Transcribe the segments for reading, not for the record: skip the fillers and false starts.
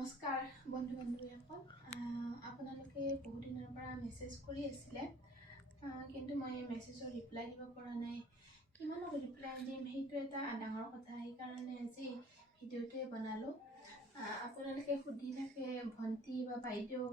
নমস্কাৰ বন্ধু বান্ধৱীসকল আপোনালোকে বহুত দিনৰ পৰা মেছেজ কৰি আছিলে কিন্তু মই মেছেজৰ ৰিপ্লাই দিব পৰা নাই কিমানক ৰিপ্লাই দিম সেইটো এটা ডাঙৰ কথা সেইকাৰণে আজি ভিডিঅ'টোৱে বনালোঁ আপোনালোকে সুধি থাকে ভণ্টি বা বাইদেউ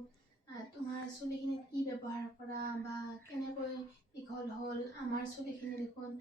তোমাৰ চুলিখিনিত কি ব্যৱহাৰ কৰা বা কেনেকৈ দীঘল হ'ল আমাৰ চুলিখিনি দেখোন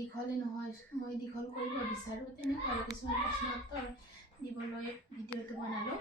দীঘলে নহয় মই দীঘল কৰিব বিচাৰোঁ তেনেকুৱা কিছুমান প্ৰশ্নৰ উত্তৰ দিবলৈ ভিডিঅ'টো বনালোঁ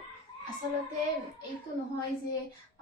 আচলতে এইটো নহয় যে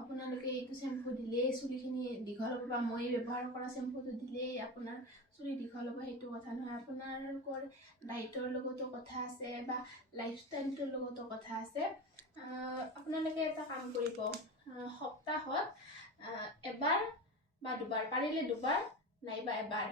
আপোনালোকে এইটো শ্যাম্পু দিলেই চুলিখিনি দীঘল হ'ব বা মই ব্যৱহাৰ কৰা শ্যাম্পুটো দিলেই আপোনাৰ চুলি দীঘল হ'ব সেইটো কথা নহয় আপোনালোকৰ ডায়েটৰ লগতো কথা আছে বা লাইফষ্টাইলটোৰ লগতো কথা আছে আপোনালোকে এটা কাম কৰিব সপ্তাহত এবাৰ বা দুবাৰ পাৰিলে দুবাৰ নাইবা এবাৰ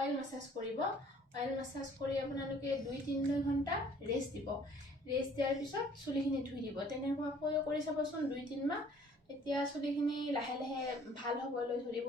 অইল মাসাজ কৰিব অইল মাসাজ কৰি আপোনালোকে 2-3 ঘণ্টা ৰেষ্ট দিব ৰেষ্ট দিয়াৰ পিছত চুলিখিনি ধুই দিব তেনেকুৱাকৈ কৰি চাবচোন 2-3 মাহ এতিয়া চুলিখিনি লাহে লাহে ভাল হ'বলৈ ধৰিব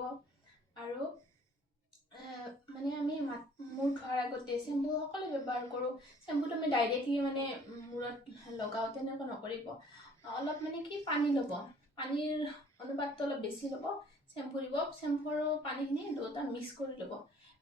আৰু মানে আমি মূৰ ধোৱাৰ আগতে শ্যাম্পু সকলো ব্যৱহাৰ কৰোঁ শ্যাম্পুটো আমি ডাইৰেক্টলি মানে মূৰত লগাওঁ তেনেকুৱা নকৰিব অলপ মানে কি পানী ল'ব পানীৰ অনুপাতটো অলপ বেছি ল'ব শ্যাম্পু দিব শ্যাম্পু আৰু পানীখিনি দুটা মিক্স কৰি ল'ব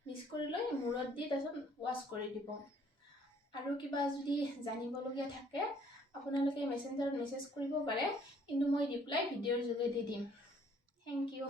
মিক্স কৰি লৈ মূৰত দি তাৰপিছত ৱাছ কৰি দিব আৰু কিবা যদি জানিবলগীয়া থাকে আপোনালোকে মেছেঞ্জাৰত মেছেজ কৰিব পাৰে কিন্তু মই ৰিপ্লাই ভিডিঅ'ৰ যোগেদি দিম থেংক ইউ